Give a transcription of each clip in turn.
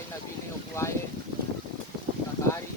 mulai Nabi Neo Kuae, Kakari,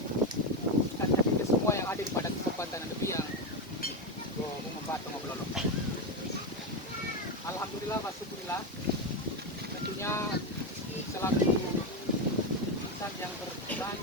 dan ke semua yang hadir pada kesempatan Nabi yang membantu ngobrol. Alhamdulillah wa syukurillah, tentunya selaku insan yang berperan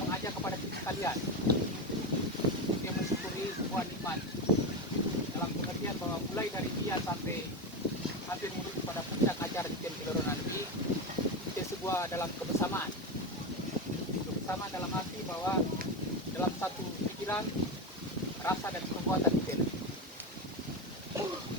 mengajak kepada kita sekalian yang mensyukuri sebuah nikmat dalam pengertian bahwa mulai dari dia sampai hampir menuju pada puncak acara di Keloro nanti itu sebuah dalam kebersamaan dalam arti bahwa dalam satu pikiran, rasa dan perbuatan kita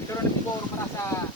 nanti baru merasa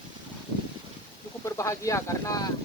cukup berbahagia karena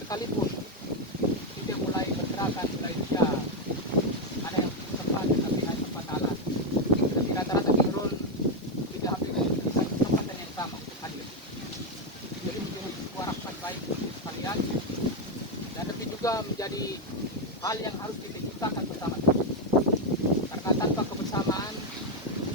sekalipun kita mulai bergerakan mulai dia ada yang tempat tapi ada tempat alat dan rata-rata Keloro tidak hampir di satu kesempatan yang sama untuk hadir. Jadi menjadi sebuah rahmat baik untuk kalian dan tapi juga menjadi hal yang harus kita ciptakan bersama karena tanpa kebersamaan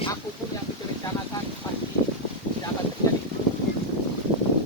apapun yang kita rencanakan pasti tidak akan terjadi.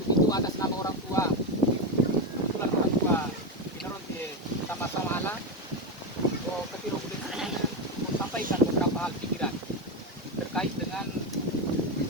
Itu atas nama orang tua sama-sama Allah ketika sampaikan beberapa hal pikiran terkait dengan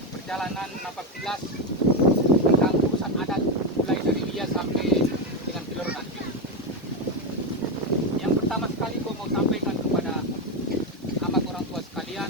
perjalanan napak tilas tentang urusan adat mulai dari dia sampai dengan Keloro nanti. Yang pertama sekali saya mau sampaikan kepada amat orang tua sekalian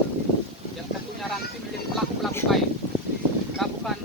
yang tentunya nanti menjadi pelaku-pelaku baik. Kita bukan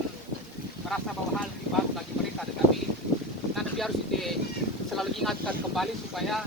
merasa bahwa hal ini baru bagi mereka, tetapi nanti harus selalu ingatkan kembali supaya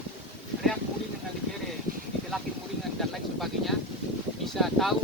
reak muringan dan libere, ditelakin muringan dan lain sebagainya bisa tahu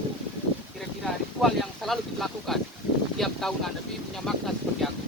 kira-kira ritual yang selalu dilakukan setiap tahun Nabi punya makna seperti apa.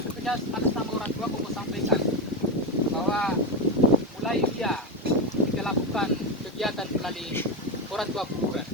Tentunya atas nama orang tua aku mau sampaikan bahwa mulai dia kita lakukan kegiatan melalui orang tua kuburan.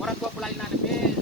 Orang tua pelayanan Nabi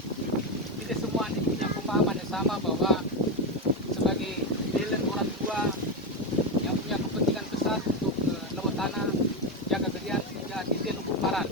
kita semua ini punya pemahaman yang sama bahwa sebagai talent orang tua yang punya kepentingan besar untuk lewat tanah jaga gerian sehingga kita nunggu paran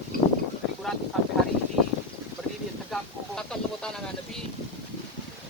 dari Kuratu sampai hari ini berdiri tegak kokoh atas lewat tanah Nabi.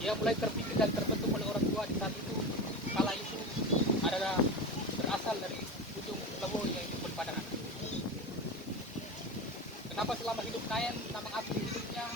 Dia mulai terpikir dan terbentuk oleh orang tua di saat itu kala itu adalah berasal dari ujung lewo yang itu berpadangan. Kenapa selama hidup Nayan nama akhir hidupnya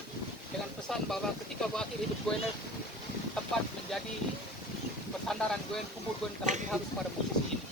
dengan pesan bahwa ketika berakhir hidup gue tepat menjadi persandaran gue, kubur gue terakhir harus pada posisi ini.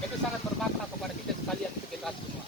Itu sangat bermakna kepada kita sekalian untuk kita semua.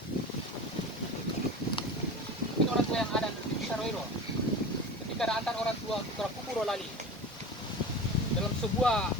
Mungkin orang tua yang ada di Saroiro, ketika ada antar orang tua putra kubur lali dalam sebuah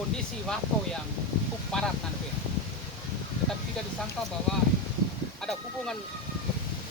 kondisi waktu yang cukup parah nanti, tetapi tidak disangka bahwa ada hubungan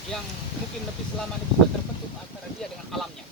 yang mungkin lebih selama ini bisa terbentuk antara dia dengan alamnya,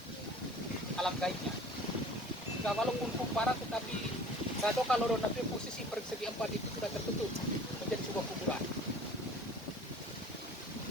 alam gaibnya. Walaupun cukup parah tetapi satu kalau nanti posisi persegi empat itu sudah tertutup menjadi sebuah kuburan.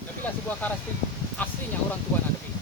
Tapi lah sebuah karakter aslinya orang tua Nabi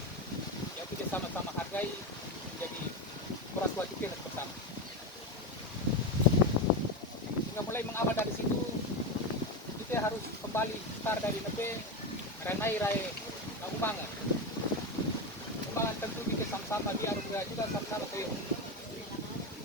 yang kita sama-sama hargai menjadi orang tua kita bersama. Sehingga mulai mengamal dari situ kita harus kembali start dari Nabi renai rai umbangan. Umbangan tentu kita sama-sama biar juga sama-sama kayak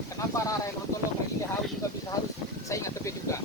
kenapa Rara yang bertolong ini harus juga bisa harus saya ingat tapi juga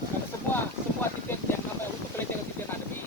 karena semua titik yang namanya untuk pelajaran titik Nabi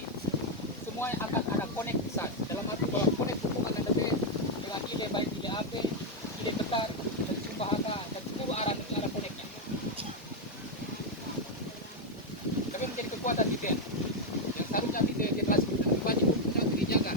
semua akan ada koneksitas dalam arti bahwa konek hubungan Nabi dengan ide baik ide apa ide tekar dan sumbahana dan seluruh arah itu ada koneknya. Tapi menjadi kekuatan titik yang seharusnya titik generasi wajib untuk dijaga.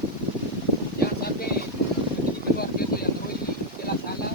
Jangan sampai menjadi keluar itu yang roi jelas salah,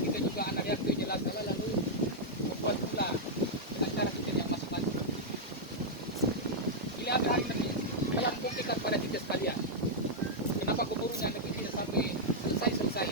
kita juga anak yang jelas salah lalu membuat pula dengan cara kita yang masing-masing. Bila ada hari ini, kalian buktikan pada kita sekalian. Kenapa kuburunya Nabi tidak sampai selesai?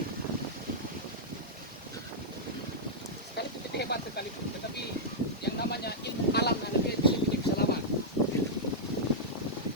Sekalipun kita hebat sekalipun, tetapi yang namanya ilmu alam Nabi itu tidak bisa lama.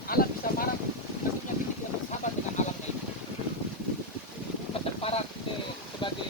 Alam bisa marah, artinya kita juga bersahabat dengan alamnya itu. Bukan terparah kita sebagai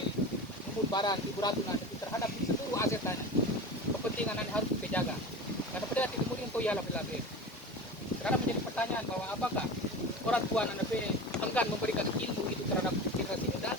umur barang di Buratuna terhadap seluruh aset tanah. Kepentingan yang harus kita jaga. Karena pada hati kemudian kau ialah belakang. Sekarang menjadi pertanyaan bahwa apakah orang tua Nabi enggan memberikan ilmu itu terhadap generasi muda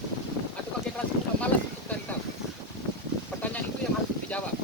atau generasi muda malas untuk cari tahu? Pertanyaan itu yang harus dijawab.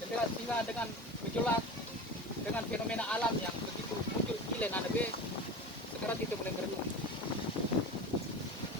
Generasi dengan gejolak, dengan fenomena alam yang begitu muncul gila nanabe, sekarang kita boleh berenung.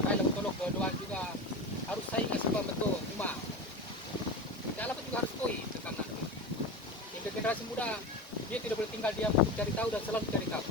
Saya tolong kedua juga harus saing sebab betul cuma dalam juga harus koi tentang nanti. Hingga generasi muda dia tidak boleh tinggal diam untuk cari tahu dan selalu cari tahu.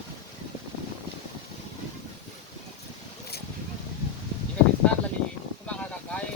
Jika di start lagi kumang agak kaya,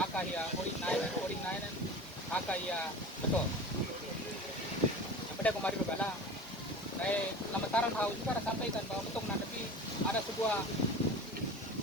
agak ya oring nainan, agak ya betul. Yang pada kemarin berbala, saya lamataran hau juga sampaikan bahwa betul nanti ada sebuah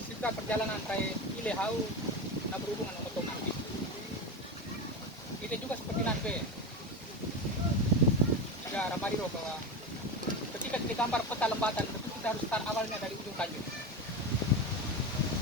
sikap perjalanan saya pilih hau na berhubungan dengan betul nanti. Kita juga seperti nanti. Ya Ramadiro bahwa ketika kita gambar peta lembatan kita harus start awalnya dari ujung kayu.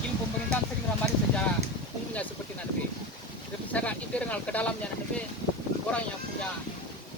Ilmu pemerintahan sering Ramadiro secara umumnya seperti nanti. Tapi secara internal ke dalamnya nanti orang yang punya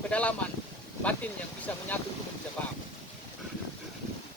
kedalaman batin yang bisa menyatu itu bisa paham.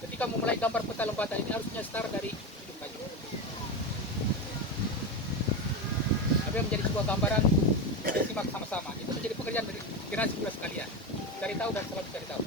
Ketika memulai gambar peta lembatan ini harusnya start dari ujung kayu. Tapi menjadi sebuah gambaran simak sama-sama. Itu menjadi pekerjaan dari generasi muda sekalian. Cari tahu dan selalu cari tahu.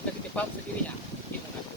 Hingga kita paham sendirinya ilmu nanti.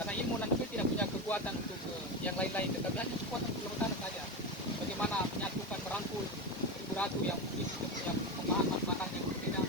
Karena ilmu nanti tidak punya kekuatan untuk yang lain-lain, tetapi hanya kekuatan pengetahuan saja. Bagaimana menyatukan, merangkul ratu yang mungkin punya pemahaman pandang yang berbeda.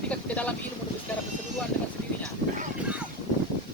Ketika kita dalam ilmu secara keseluruhan dengan sendirinya,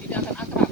tidak akan akrab.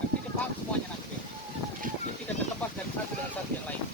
Dan kita paham semuanya nanti. Kita tidak terlepas dari satu dan satu yang lain.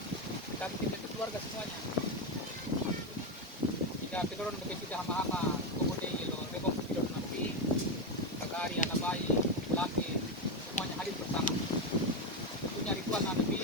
Kami kita keluarga semuanya. Jika pidoron begitu sudah hama-hama, kemudian lo rebong pidoron nanti, kakari, anak bayi, laki, semuanya hadir bersama. Tentunya ritual nanti,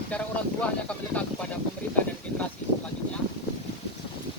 secara orang tuanya kami letak kepada pemerintah dan generasi selanjutnya.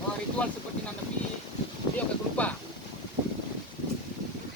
Bahwa ritual seperti nanti dia akan berubah.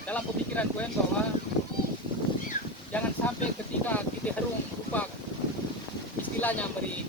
Dalam pemikiran gue bahwa jangan sampai ketika kita harung berupa istilahnya beri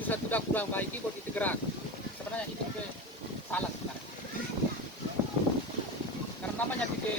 susah tudak kurang baik keyboard itu gerak. Sebenarnya itu salah sebenarnya. Karena namanya kita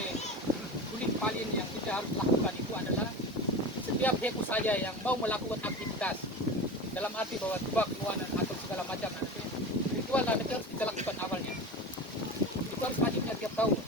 kulit palin yang kita harus lakukan itu adalah setiap heku saja yang mau melakukan aktivitas dalam arti bahwa tubak, nuan atau segala macam nanti ritual nanti harus kita lakukan awalnya. Itu harus wajibnya tiap tahun.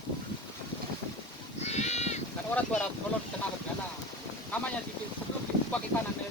Dan orang tua tolong kenal karena namanya sebelum ditubak ikan nanti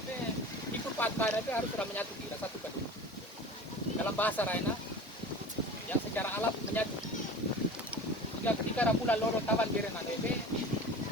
itu pakai nanti harus sudah menyatu tidak satu kan. Dalam bahasa Raina yang secara alam menyatu. Jika ketika rambulan lorong tawan biren nanti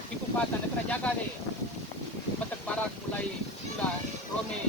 itu pakai nanti jaga deh. Petek parak mulai gula, rome,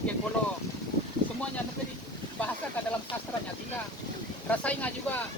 ikan bolo, semuanya nanti bahasa ke dalam sastranya sehingga rasanya juga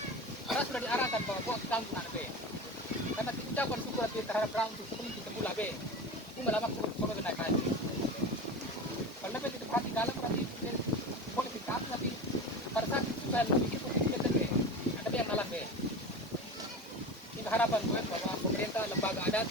sudah diarahkan bahwa buat kamu nanti. Karena diucapkan syukur terhadap ramu sebelum kita mulai be, itu melama kalau naik kaji. Kalau nanti kita perhati dalam berarti boleh dikatakan tapi pada saat itu sudah lebih itu kita be, ada yang nalar be. Ini harapan gue bahwa pemerintah, lembaga adat,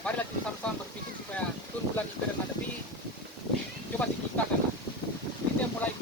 marilah kita sama-sama berpikir supaya turun bulan ibadah nanti coba diciptakan lah. Kita mulai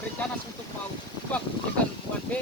berencana untuk mau ubah kebijakan bulan B,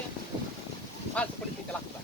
hal seperti kita lakukan.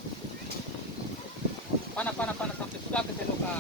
Panah sampai sudah ke seloka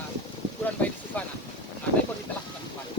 ukuran bayi di sana. Nah, itu baru kita lakukan kemarin.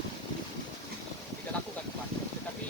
Kita lakukan kemarin. Tetapi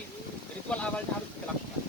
ritual awalnya harus kita lakukan.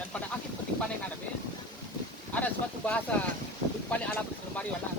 Dan pada akhir petik panen ada suatu bahasa paling alam lemari wala.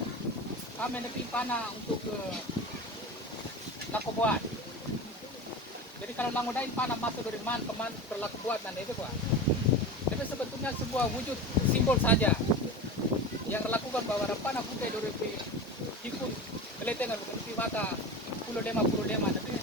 Kami nanti panah untuk lakobuat. Jadi kalau namudain panah masuk dari man ke man berlaku buat nanti itu kuah. Tapi sebetulnya sebuah wujud simbol saja yang melakukan bahwa panah putih dari hikun keletengan bukan di mata pulau dema nanti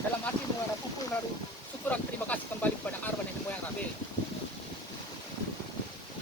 dalam arti muara pukul lalu syukuran terima kasih kembali kepada arwah yang moyang rabe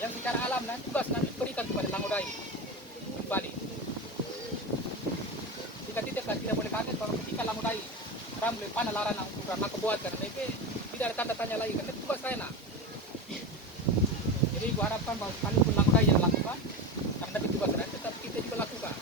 yang secara alam nanti tugas nanti berikan kepada langudai kembali. Jika tidak boleh kaget bahwa ketika langudai ramai panah larang untuk ramah kebuat karena itu tidak ada tanda tanya lagi karena itu tugas saya nak. Jadi gua harapkan bahwa sekalipun langudai yang lakukan karena itu tugas saya tetap kita juga lakukan.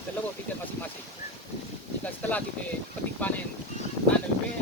Terlebih pikir masing-masing. Jika setelah kita petik panen nanti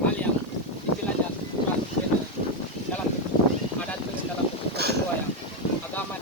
hal yang istilahnya dalam bentuk adat dalam bentuk yang agama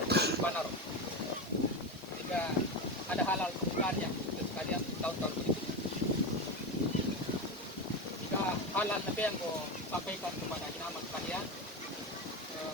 apa yang kau sampaikan kepada jemaah sekalian,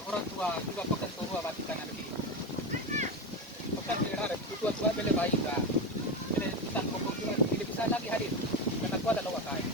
orang tua juga pekan tua batikan nanti. Pekan ada tua beli bayi juga, beli tan pokok juga tidak bisa lagi hadir karena tua adalah wakai.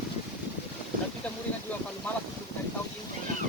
Dan kita muridnya juga kalau malas untuk cari tahu ilmu yang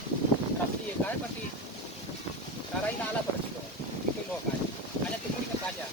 rahasia kan pasti rarain ala bersito itu loh kan. Hanya muridnya saja,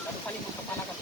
lalu saling mempersalahkan.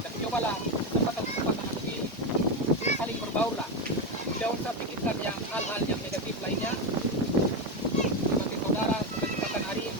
Dan cobalah kesempatan nanti saling berbaur lah. Tidak usah pikirkan yang hal-hal yang negatif lainnya. Sebagai saudara, sebagai kakak Arif,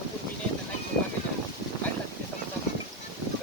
maupun bini dan lain sebagainya. Ayo kita sama-sama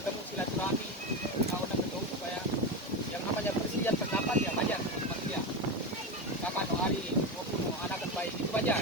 ketemu silaturahmi, tahun dan ketemu supaya yang namanya perselisihan pendapat ya wajar manusia. Kakak atau Arif maupun anak baik itu wajar.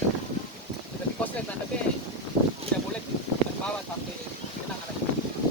Tapi konsep dan tidak boleh terbawa sampai senang anak itu.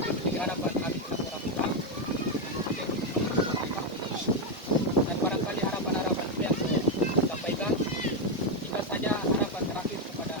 Jadi harapan kami kepada orang tua dan barangkali harapan-harapan itu yang saya sampaikan. Jika saja harapan terakhir kepada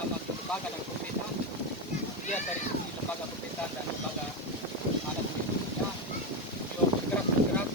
abang lembaga dan pemerintah, lihat dari sisi lembaga pemerintah dan lembaga anak Indonesia, juga bergerak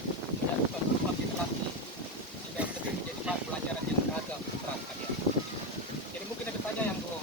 dan berubah literasi sehingga lebih menjadi bahan pelajaran yang berharga untuk kalian. Jadi mungkin itu saja yang saya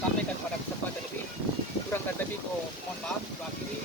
sampaikan pada kesempatan lebih. Kurang dan lebih mohon maaf. Akhiri,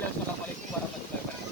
Assalamualaikum warahmatullahi wabarakatuh.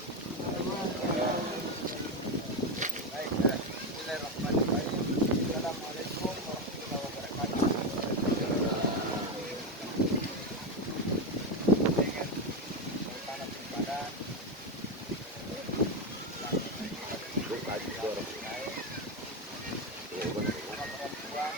Baik, bismillahirrahmanirrahim. Assalamualaikum warahmatullahi wabarakatuh. Dengan tanah simpanan, orang tua,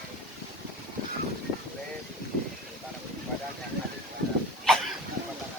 tanah simpanan yang hadir pada kesempatan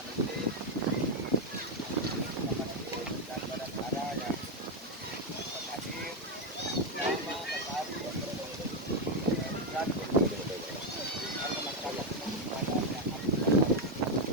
ini, dan badan ara yang hadir sama sekali dan masyarakat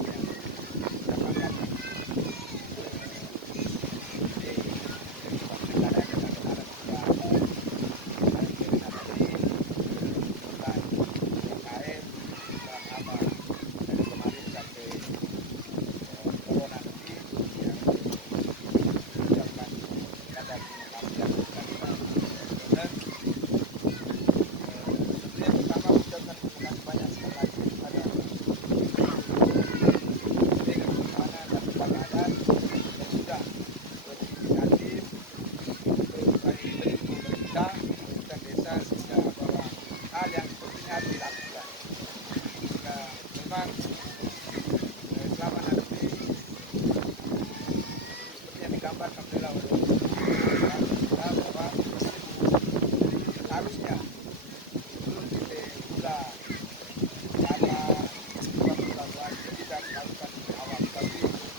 simpanan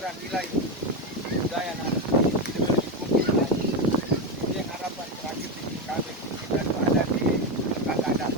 yang nilai budaya dan ini yang harapan terakhir di kami dan ada di lembaga adat.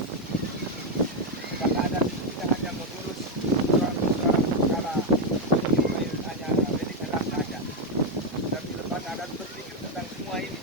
Lembaga adat itu tidak hanya mengurus persoalan perkara hanya milik adat saja, tapi lembaga adat berpikir tentang semua ini.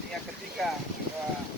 Sehingga ketika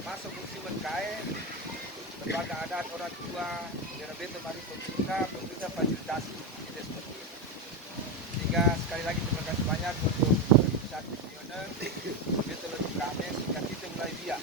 masuk musim KM, lembaga adat orang tua, pemerintah fasilitasi. Sehingga sekali lagi terima kasih banyak untuk satu pioner kita lebih kami sehingga kita mulai dia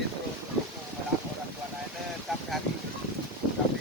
itu untuk melarang orang tua lainnya sampai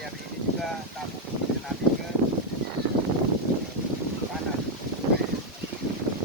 hari ini juga tamu nantinya panas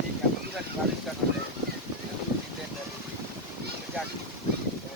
sehingga sudah dibariskan oleh presiden dari Kejati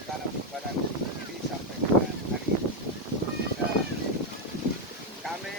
dalam badan sampai dengan hari ini. Dan kami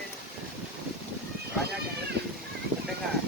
banyak yang lebih mendengar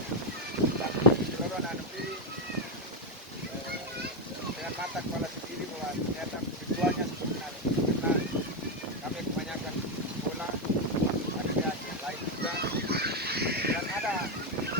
tapi seluruh nanti dengan mata kepala sendiri bahwa ternyata keduanya seperti itu. Karena kami kebanyakan sekolah ada di yang lain juga dan ada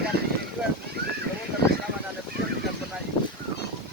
yang juga mungkin tapi selama ada tidak pernah ikut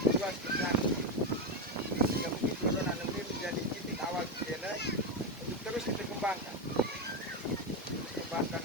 juga sebenarnya. Menjadi titik awal kita untuk terus kita kembangkan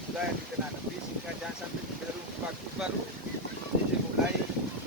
budaya di tanah negeri sehingga jangan sampai waktu baru kita mulai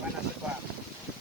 panas sebab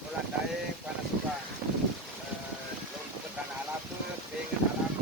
Polan Daeng panas sebab tanah alam dengan alam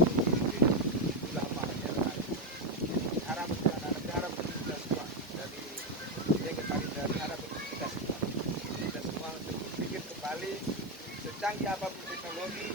secanggih apapun teknologi,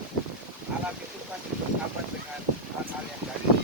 alam itu pasti bersahabat dengan hal-hal yang gaib.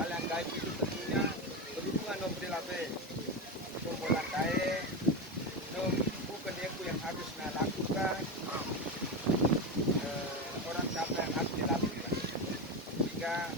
Hal yang gaib itu tentunya berhubungan dengan perilaku, kumpulan kaya, bukan aku yang harus lakukan, orang siapa yang harus dilakukan. Sehingga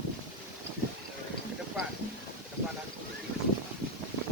ke depan harus begitu.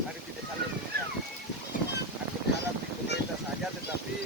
Mari kita saling mengingat. Aku berharap di pemerintah saja, tetapi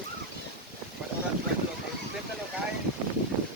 pada orang tua juga kalau kita lo kaya,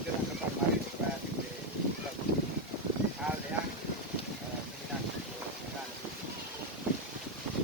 segera tetap mari supaya kita hal yang seminar.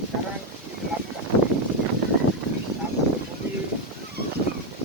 Sekarang kita lakukan sama kembali,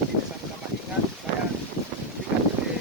kita sama-sama ingat supaya ketika kita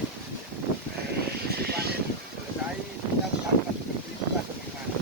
musim panen selesai, kita melakukan seperti itu atau gimana.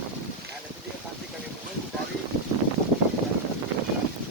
Karena itu dia pasti kami menunggu dari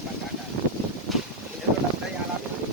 Bangkadan. Jadi lantai alam itu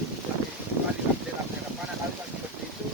kembali lantai panen lakukan seperti itu.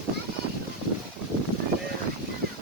Kita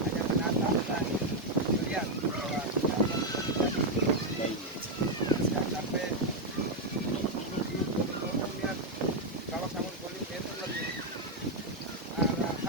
hanya menatap dan melihat bahwa jangan sampai lihat kalau kamu boleh itu lebih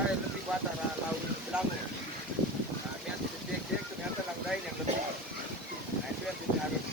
lebih kuat arah laut bilang. Nah, yang cek ternyata lain yang lebih. Nah, itu yang kita harus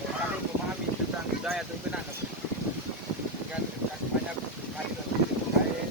saling memahami tentang budaya Turkmenan. Kan kasih banyak kali dan terkait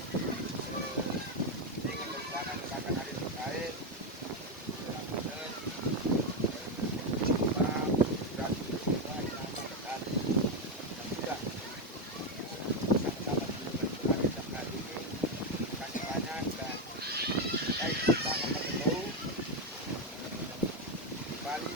dengan rencana akan hari terkait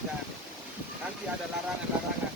dan nanti ada larangan-larangan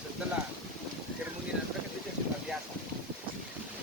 setelah seremoni dan mereka itu sudah biasa.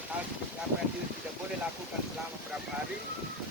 Hal apa yang tidak boleh lakukan selama berapa hari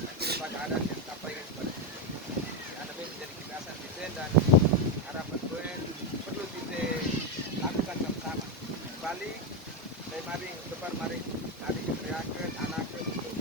nanti pada adat yang sampaikan kepada kita. Karena ini menjadi kebiasaan kita dan harapan gue perlu kita lakukan sama-sama. Kembali dari mari depan mari teriakan anak untuk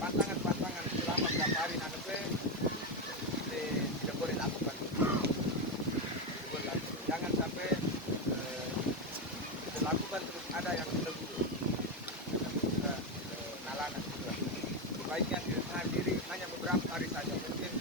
pantangan-pantangan selama berapa hari nanti kita tidak boleh lakukan. Jangan sampai kita lakukan terus ada yang lebih nalangan juga. Sebaiknya ditahan diri hanya beberapa hari saja, mungkin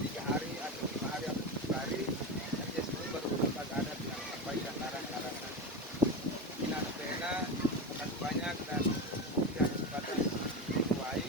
3 hari atau 5 hari atau 7 hari. Dan dia semua baru dapat ada yang sampaikan larangan-larangan. Ini anak pena, kasih banyak dan kemudian kesempatan dikuai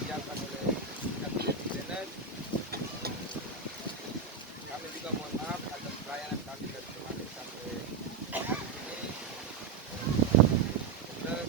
dijalankan oleh kabinet internet. Kami juga mohon maaf atas pelayanan kami dari kemarin sampai hari ini. Benar,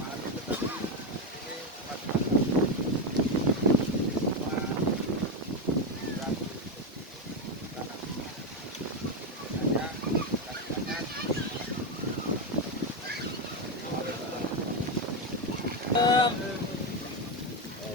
maaf tetapi ini semata-mata semua berlaku tanah. Hanya kasih banyak.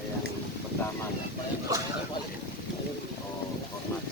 Yang pertama hormat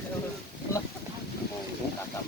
kata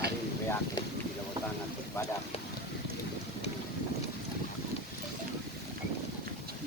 hari reaksi di lewat tangan berbadan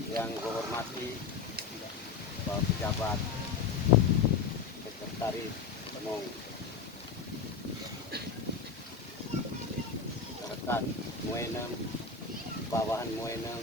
yang menghormati Bapak pejabat sekretaris umum rekan Muenem bawahan Muenem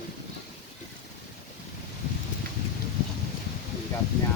tingkatnya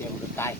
yang berkait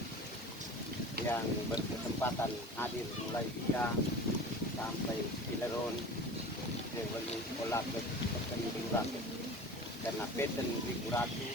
yang berkesempatan hadir mulai dia sampai Pileron dengan olah berkendurak karena peten riguratu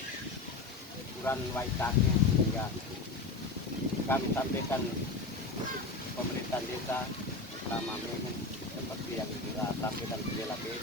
ukuran waitaknya sehingga kami sampaikan pemerintahan desa bersama Menem seperti yang kita sampaikan di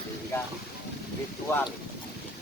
sehingga ritual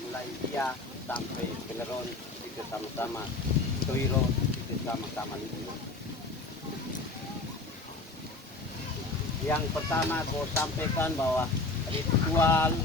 mulai dia sampai Pileron kita sama-sama Toiro kita sama-sama liburan. Yang pertama kau sampaikan bahwa ritual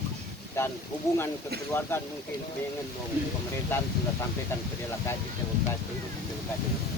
dan hubungan kekeluargaan mungkin dengan pemerintahan sudah sampaikan kedelakai itu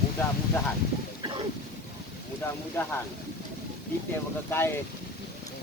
mudah-mudahan kita berkait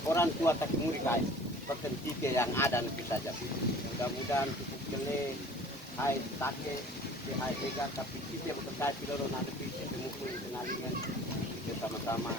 orang tua tak muri kait seperti kita yang ada nanti saja mudah-mudahan cukup jele hai take hai ega tapi kita berkait di lorong ada kita mukul kenalingan kita sama-sama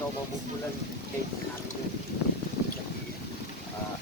coba bukulan kayak kenalingan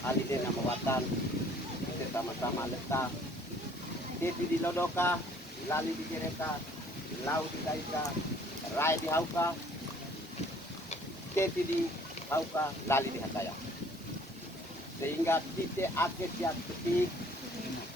alide na mawatan kita sama-sama letak teti di lodoka lali di jereka lau di kaita rai di hauka teti di hauka lali di hataya sehingga tite akhir yang ketik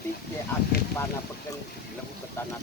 tite akhir panah peken lebu ketanah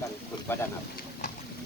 dan berbadan apa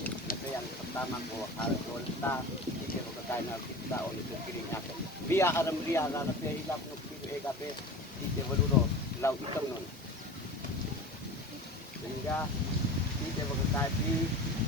itu yang pertama ko hal dolta tite berkaitan kita oleh kekiring akan biar aram dia lana pe hilap no pido egape tite beluro lau itong non sehingga tite berkaitan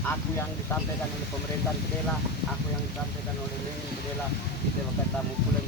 aku yang disampaikan oleh pemerintahan Kedela, aku yang disampaikan oleh Lenin Kedela, tite berkaitan mukulan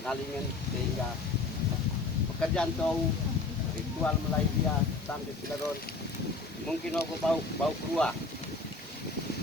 ngalingan sehingga pekerjaan tahu ritual mulai dia sampai Cilegon mungkin aku bau keluar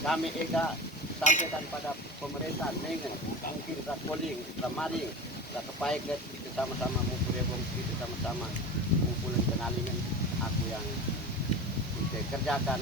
kami ega sampaikan pada pemerintah dengan mungkin rapoling ramaring kepai ke kita sama-sama mukurebong kita sama-sama kumpulan kenalingan aku yang kita kerjakan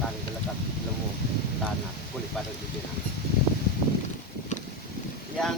kami belekat lemu tanah kulit pada jijinan yang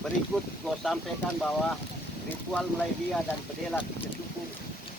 berikut gue sampaikan bahwa ritual mulai dia dan pedela kita cukup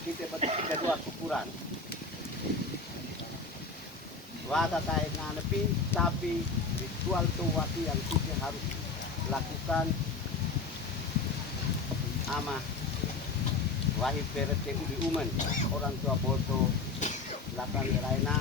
kita kedua ukuran wata kait na nepi tapi ritual tuwati yang kita harus lakukan ama wahib PRT di umen orang tua boto lakukan lainnya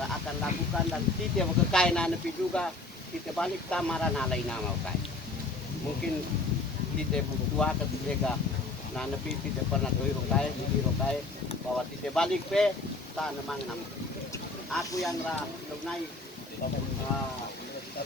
akan lakukan dan tidak berkekainan nepi juga kita balik kamaran alai nama kai mungkin kita butuh ketika na nepi tidak pernah doi rokai bahwa kita balik pe ta namang nam aku yang ra lunai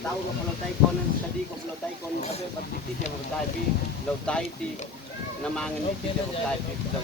tahu kalau tai konen tadi kalau tai konen tapi berarti tidak berkai pi lo tai ti namang tidak berkai